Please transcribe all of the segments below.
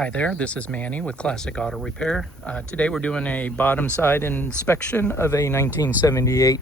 Hi there, this is Manny with Classic Auto Repair. Today we're doing a bottom side inspection of a 1978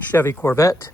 Chevy Corvette.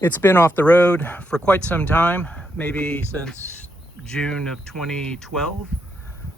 It's been off the road for quite some time, maybe since June of 2012.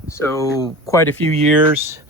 So quite a few years.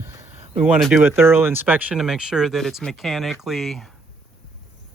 We want to do a thorough inspection to make sure that it's mechanically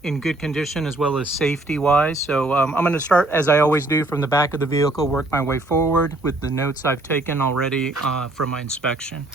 in good condition as well as safety wise. So I'm going to start, as I always do, from the back of the vehicle, work my way forward with the notes I've taken already from my inspection.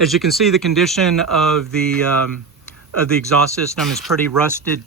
As you can see, the condition of the exhaust system is pretty rusted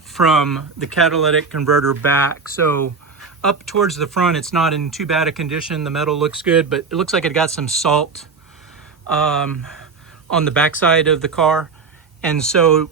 from the catalytic converter back. So up towards the front, it's not in too bad a condition. The metal looks good, but it looks like it got some salt on the backside of the car. And so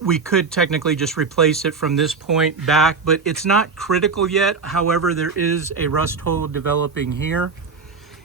we could technically just replace it from this point back, but it's not critical yet. However, there is a rust hole developing here,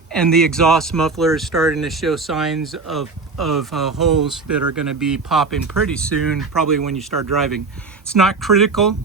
and the exhaust muffler is starting to show signs of holes that are going to be popping pretty soon, probably when you start driving. It's not critical,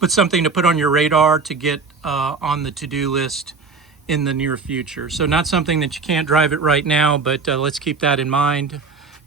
but something to put on your radar to get on the to-do list in the near future. So not something that you can't drive it right now, but let's keep that in mind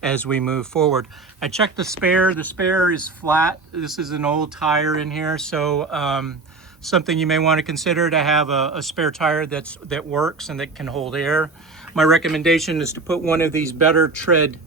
as we move forward. I checked the spare. The spare is flat. This is an old tire in here, so something you may want to consider to have a spare tire that works and that can hold air. My recommendation is to put one of these better tread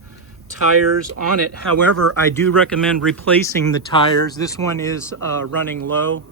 tires on it. However, I do recommend replacing the tires. This one is running low,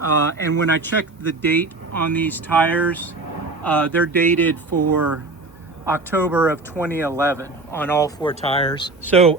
and when I checked the date on these tires, they're dated for October of 2011 on all four tires. So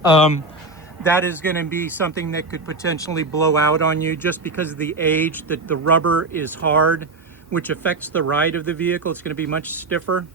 that is going to be something that could potentially blow out on you just because of the age. That the rubber is hard, which affects the ride of the vehicle. It's going to be much stiffer.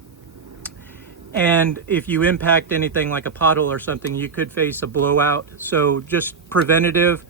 And if you impact anything like a puddle or something, you could face a blowout. So just preventative,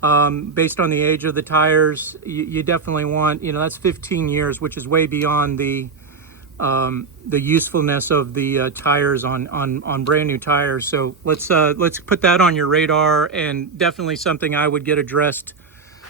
based on the age of the tires, you definitely want, that's 15 years, which is way beyond the usefulness of the tires on brand new tires. So let's put that on your radar, and definitely something I would get addressed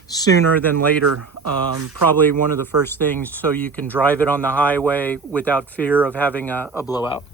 sooner than later. Probably one of the first things, so you can drive it on the highway without fear of having a blowout.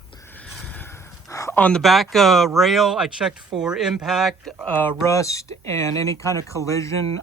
On the back rail, I checked for impact, rust, and any kind of collision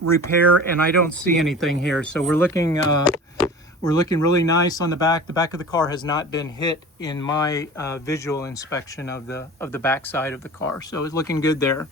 repair, and I don't see anything here. So we're looking really nice on the back. The back of the car has not been hit in my visual inspection of the back side of the car. So it's looking good there.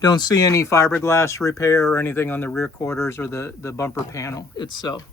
Don't see any fiberglass repair or anything on the rear quarters or the bumper panel itself.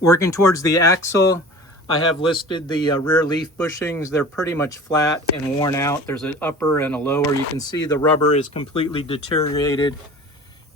Working towards the axle, I have listed the rear leaf bushings. They're pretty much flat and worn out. There's an upper and a lower. You can see the rubber is completely deteriorated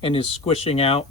and is squishing out.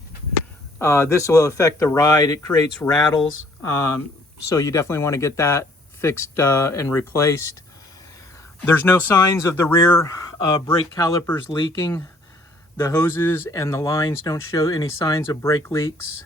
This will affect the ride. It creates rattles, so you definitely want to get that fixed and replaced. There's no signs of the rear brake calipers leaking. The hoses and the lines don't show any signs of brake leaks.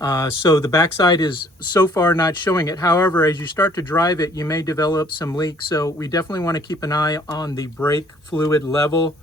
So the backside is so far not showing it. However, as you start to drive it, you may develop some leaks. So we definitely want to keep an eye on the brake fluid level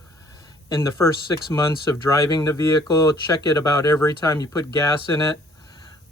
in the first 6 months of driving the vehicle. Check it about every time you put gas in it.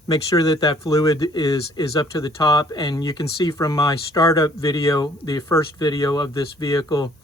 Make sure that fluid is up to the top. And you can see from my startup video, the first video of this vehicle,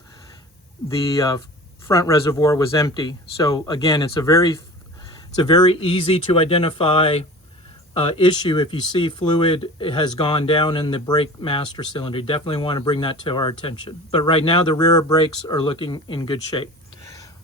the front reservoir was empty. So again, it's a very easy to identify issue if you see fluid has gone down in the brake master cylinder. You definitely want to bring that to our attention. But right now, the rear brakes are looking in good shape.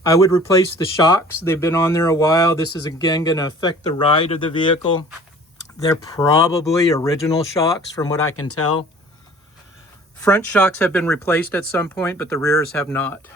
I would replace the shocks. They've been on there a while. This is again going to affect the ride of the vehicle. They're probably original shocks from what I can tell. Front shocks have been replaced at some point, but the rears have not.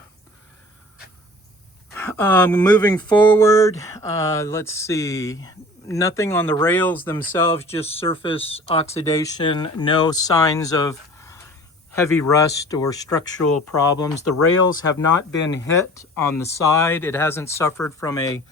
Moving forward, let's see. Nothing on the rails themselves, just surface oxidation. No signs of heavy rust or structural problems. The rails have not been hit on the side. It hasn't suffered from a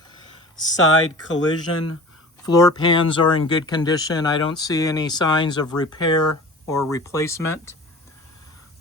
side collision. Floor pans are in good condition. I don't see any signs of repair or replacement.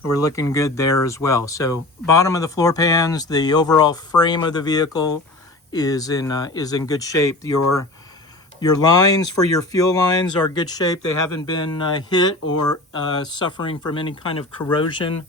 We're looking good there as well. So bottom of the floor pans, the overall frame of the vehicle is in good shape. Your Your lines for your fuel lines are good shape. They haven't been hit or suffering from any kind of corrosion.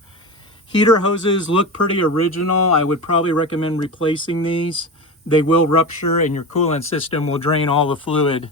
Heater hoses look pretty original. I would probably recommend replacing these. They will rupture and your coolant system will drain all the fluid,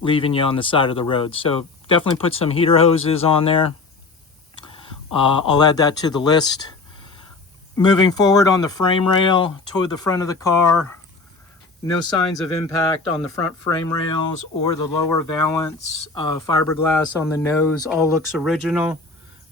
leaving you on the side of the road. So definitely put some heater hoses on there. I'll add that to the list. Moving forward on the frame rail toward the front of the car, no signs of impact on the front frame rails or the lower valance. Fiberglass on the nose all looks original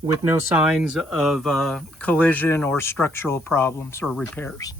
with no signs of collision or structural problems or repairs.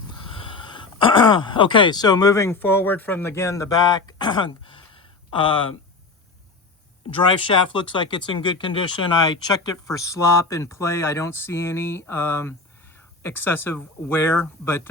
Okay, so moving forward from, again, the back, drive shaft looks like it's in good condition. I checked it for slop and play. I don't see any excessive wear, but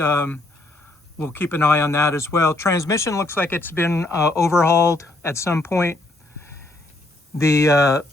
we'll keep an eye on that as well. Transmission looks like it's been overhauled at some point. The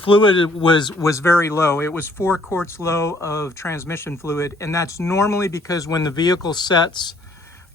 fluid was very low. It was 4 quarts low of transmission fluid, and that's normally because when the vehicle sets,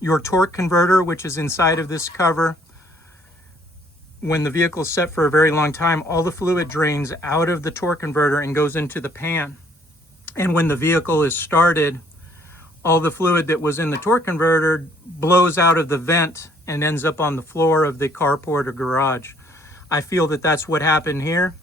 your torque converter, which is inside of this cover, when the vehicle's set for a very long time, all the fluid drains out of the torque converter and goes into the pan. And when the vehicle is started, all the fluid that was in the torque converter blows out of the vent and ends up on the floor of the carport or garage. I feel that that's what happened here.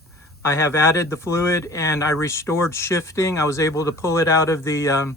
I have added the fluid and I restored shifting. I was able to pull it out of the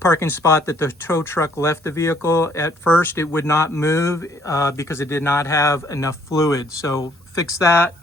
parking spot that the tow truck left the vehicle. At first, it would not move because it did not have enough fluid. So fix that.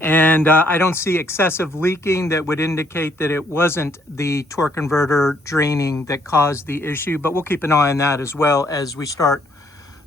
And I don't see excessive leaking that would indicate that it wasn't the torque converter draining that caused the issue, but we'll keep an eye on that as well as we start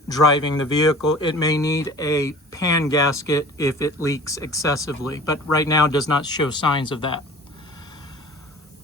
driving the vehicle. It may need a pan gasket if it leaks excessively, but right now it does not show signs of that.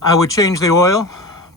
I would change the oil,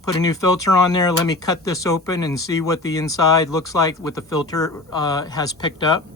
put a new filter on there. Let me cut this open and see what the inside looks like, what the filter has picked up.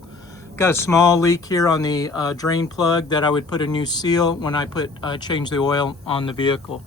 Got a small leak here on the drain plug that I would put a new seal when I change the oil on the vehicle,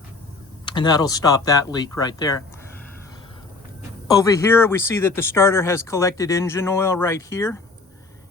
and that'll stop that leak right there. Over here we see that the starter has collected engine oil right here,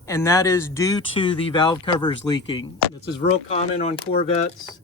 and that is due to the valve covers leaking. This is real common on Corvettes.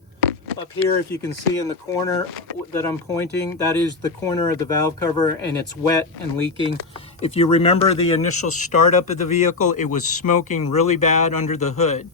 Up here, if you can see in the corner that I'm pointing, that is the corner of the valve cover, and it's wet and leaking. If you remember the initial startup of the vehicle, it was smoking really bad under the hood.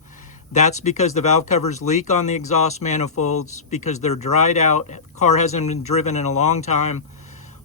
That's because the valve covers leak on the exhaust manifolds because they're dried out. The car hasn't been driven in a long time.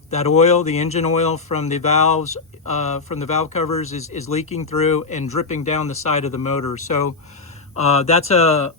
That oil, the engine oil from the valves, from the valve covers is leaking through and dripping down the side of the motor. So that's a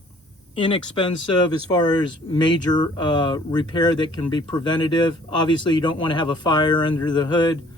inexpensive as far as major repair that can be preventative. Obviously, you don't want to have a fire under the hood,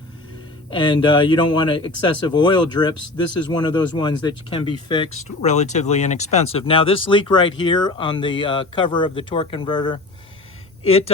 and you don't want excessive oil drips. This is one of those ones that can be fixed, relatively inexpensive. Now, this leak right here on the cover of the torque converter, it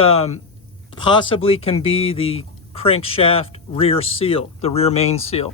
possibly can be the crankshaft rear seal, the rear main seal.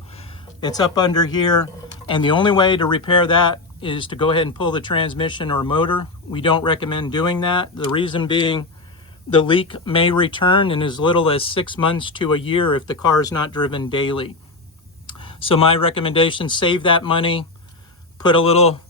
It's up under here, and the only way to repair that is to go ahead and pull the transmission or motor. We don't recommend doing that. The reason being, the leak may return in as little as 6 months to a year if the car is not driven daily. So my recommendation, save that money, put a little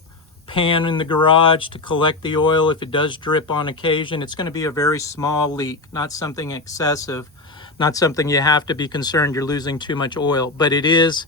pan in the garage to collect the oil if it does drip on occasion. It's going to be a very small leak, not something excessive, not something you have to be concerned you're losing too much oil, but it is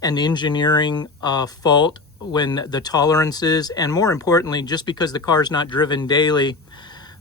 an engineering fault when the tolerances, and more importantly, just because the car is not driven daily,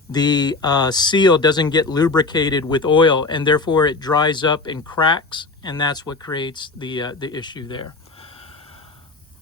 the seal doesn't get lubricated with oil, and therefore it dries up and cracks, and that's what creates the issue there.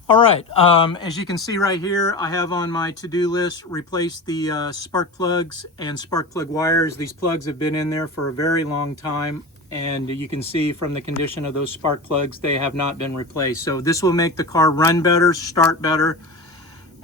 All right, as you can see right here, I have on my to-do list, replace the spark plugs and spark plug wires. These plugs have been in there for a very long time, and you can see from the condition of those spark plugs, they have not been replaced. So this will make the car run better, start better,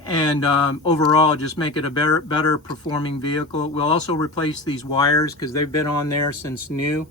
and overall just make it a better performing vehicle. We'll also replace these wires because they've been on there since new,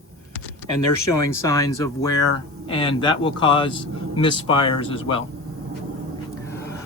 and they're showing signs of wear, and that will cause misfires as well.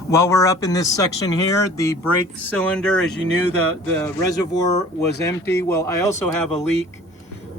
While we're up in this section here, the brake cylinder, as you knew, the reservoir was empty. Well, I also have a leak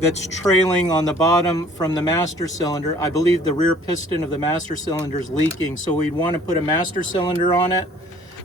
that's trailing on the bottom from the master cylinder. I believe the rear piston of the master cylinder is leaking, so we'd want to put a master cylinder on it,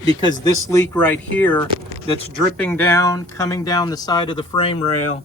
because this leak right here that's dripping down, coming down the side of the frame rail,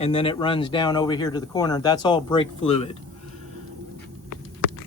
and then it runs down over here to the corner, that's all brake fluid.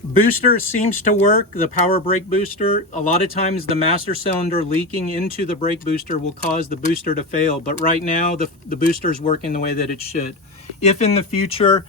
Booster seems to work, the power brake booster. A lot of times the master cylinder leaking into the brake booster will cause the booster to fail, but right now the booster is working the way that it should. If in the future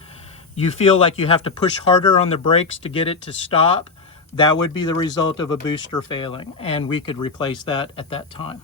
you feel like you have to push harder on the brakes to get it to stop, that would be the result of a booster failing, and we could replace that at that time.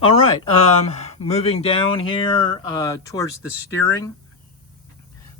All right, moving down here towards the steering.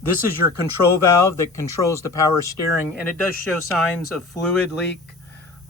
This is your control valve that controls the power steering, and it does show signs of fluid leak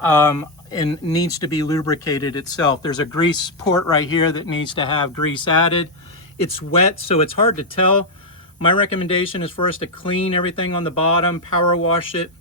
and needs to be lubricated itself. There's a grease port right here that needs to have grease added. It's wet, so it's hard to tell. My recommendation is for us to clean everything on the bottom, power wash it,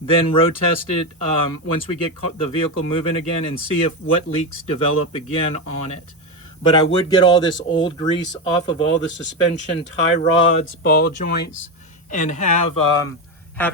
then road test it once we get the vehicle moving again and see if what leaks develop again on it. But I would get all this old grease off of all the suspension, tie rods, ball joints, and have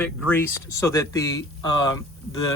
it greased so that the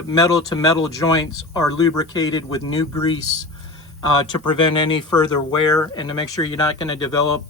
metal to metal joints are lubricated with new grease to prevent any further wear and to make sure you're not going to develop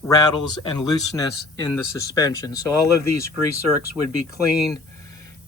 rattles and looseness in the suspension. So all of these grease zerks would be cleaned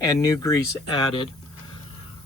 and new grease added.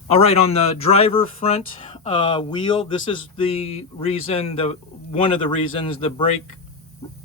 All right, on the driver front wheel, this is the reason, one of the reasons the brake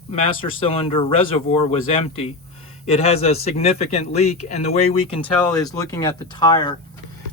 master cylinder reservoir was empty. It has a significant leak, and the way we can tell is looking at the tire.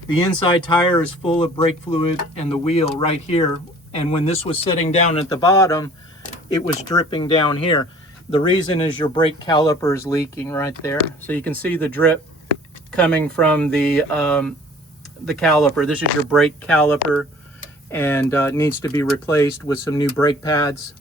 The inside tire is full of brake fluid and the wheel right here, and when this was sitting down at the bottom, it was dripping down here. The reason is your brake caliper is leaking right there. So you can see the drip coming from the caliper. This is your brake caliper, and needs to be replaced with some new brake pads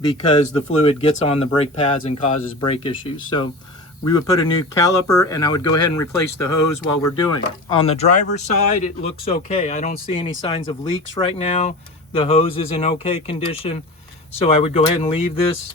because the fluid gets on the brake pads and causes brake issues. So we would put a new caliper, and I would go ahead and replace the hose while we're doing it. On the driver's side, it looks okay. I don't see any signs of leaks right now. The hose is in okay condition, so I would go ahead and leave this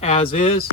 as is.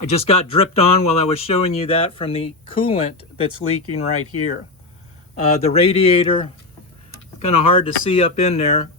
I just got dripped on while I was showing you that from the coolant that's leaking right here. The radiator, kind of hard to see up in there,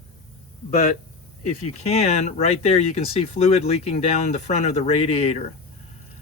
but if you can, right there you can see fluid leaking down the front of the radiator.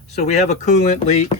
So we have a coolant leak.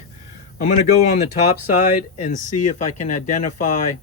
I'm going to go on the top side and see if I can identify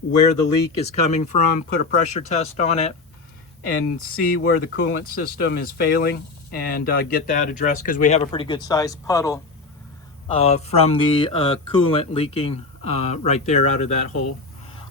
where the leak is coming from, put a pressure test on it, and see where the coolant system is failing, and get that addressed, because we have a pretty good sized puddle from the coolant leaking right there out of that hole.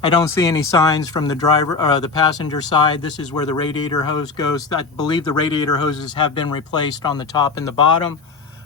I don't see any signs from the passenger side. This is where the radiator hose goes. I believe the radiator hoses have been replaced on the top and the bottom.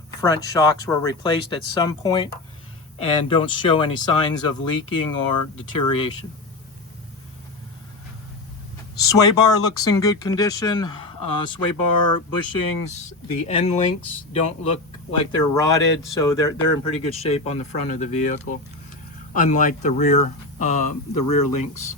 Front shocks were replaced at some point and don't show any signs of leaking or deterioration. Sway bar looks in good condition. Sway bar bushings, the end links don't look like they're rotted, so they're in pretty good shape on the front of the vehicle, unlike the rear links.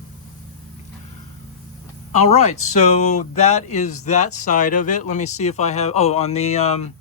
All right, so that is that side of it. Let me see if I have, on the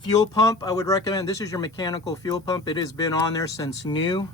fuel pump, I would recommend, this is your mechanical fuel pump. It has been on there since new.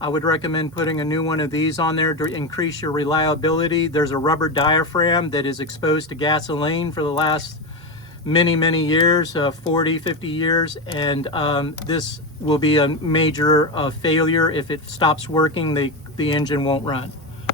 I would recommend putting a new one of these on there to increase your reliability. There's a rubber diaphragm that is exposed to gasoline for the last many years, 40, 50 years, and this will be a major failure. If it stops working, the engine won't run.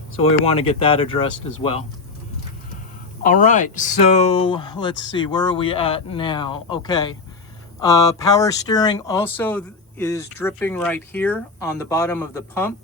So we want to get that addressed as well. All right, so let's see, where are we at now? Okay, power steering also is dripping right here on the bottom of the pump,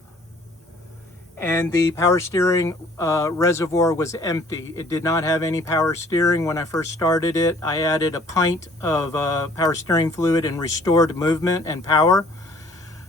and the power steering reservoir was empty. It did not have any power steering when I first started it. I added a pint of power steering fluid and restored movement and power.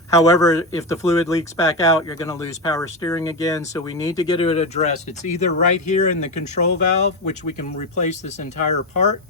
However, if the fluid leaks back out, you're going to lose power steering again, so we need to get it addressed. It's either right here in the control valve, which we can replace this entire part,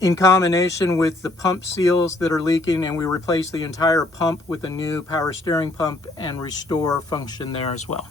in combination with the pump seals that are leaking, and we replace the entire pump with a new power steering pump and restore function there as well.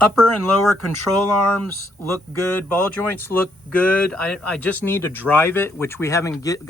Upper and lower control arms look good. Ball joints look good. I just need to drive it, which we haven't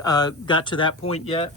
got to that point yet.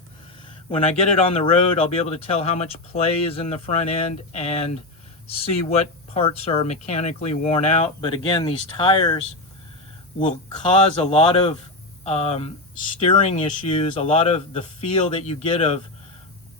When I get it on the road, I'll be able to tell how much play is in the front end and see what parts are mechanically worn out. But again, these tires will cause a lot of steering issues. A lot of the feel that you get of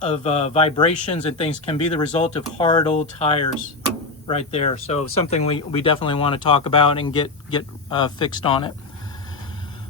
vibrations and things can be the result of hard old tires right there. So something we definitely want to talk about and get fixed on it.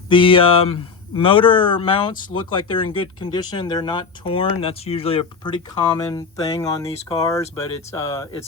The motor mounts look like they're in good condition. They're not torn. That's usually a pretty common thing on these cars, but it's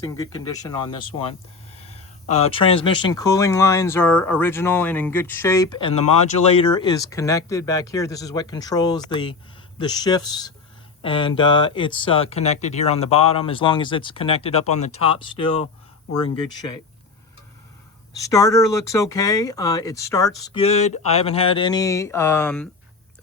in good condition on this one. Transmission cooling lines are original and in good shape, and the modulator is connected back here. This is what controls the shifts, and it's connected here on the bottom. As long as it's connected up on the top still, we're in good shape. Starter looks okay. It starts good. I haven't had any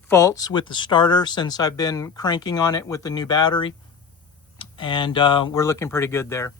faults with the starter since I've been cranking on it with the new battery, and we're looking pretty good there.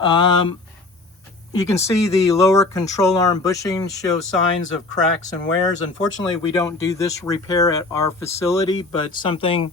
You can see the lower control arm bushings show signs of cracks and wears. Unfortunately, we don't do this repair at our facility, but something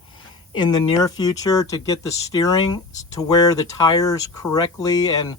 in the near future to get the steering to wear the tires correctly and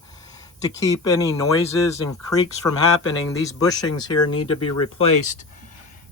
to keep any noises and creaks from happening. These bushings here need to be replaced.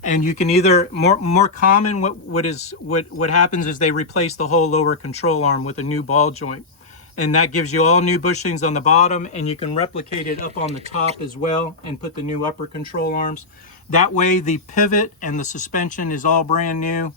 And you can either, more common, what happens is they replace the whole lower control arm with a new ball joint. And that gives you all new bushings on the bottom, and you can replicate it up on the top as well and put the new upper control arms. That way the pivot and the suspension is all brand new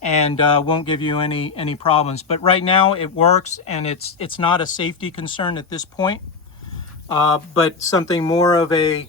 and won't give you any problems. But right now it works, and it's not a safety concern at this point, but something more of a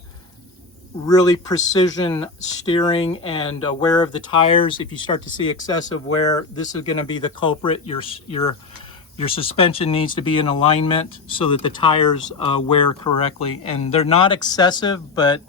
really precision steering and wear of the tires. If you start to see excessive wear, this is going to be the culprit. Your suspension needs to be in alignment so that the tires wear correctly. And they're not excessive, but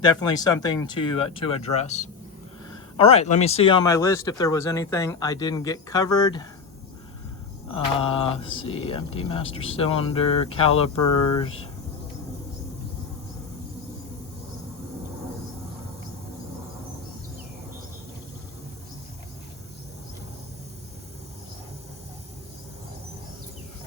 definitely something to address. All right, let me see on my list if there was anything I didn't get covered. Let's see, empty master cylinder, calipers.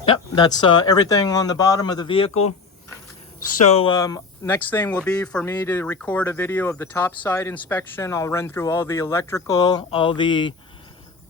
Yep, that's everything on the bottom of the vehicle. So next thing will be for me to record a video of the topside inspection. I'll run through all the electrical, all the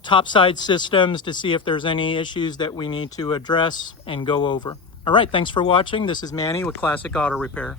topside systems to see if there's any issues that we need to address and go over. All right, thanks for watching. This is Manny with Classic Auto Repair.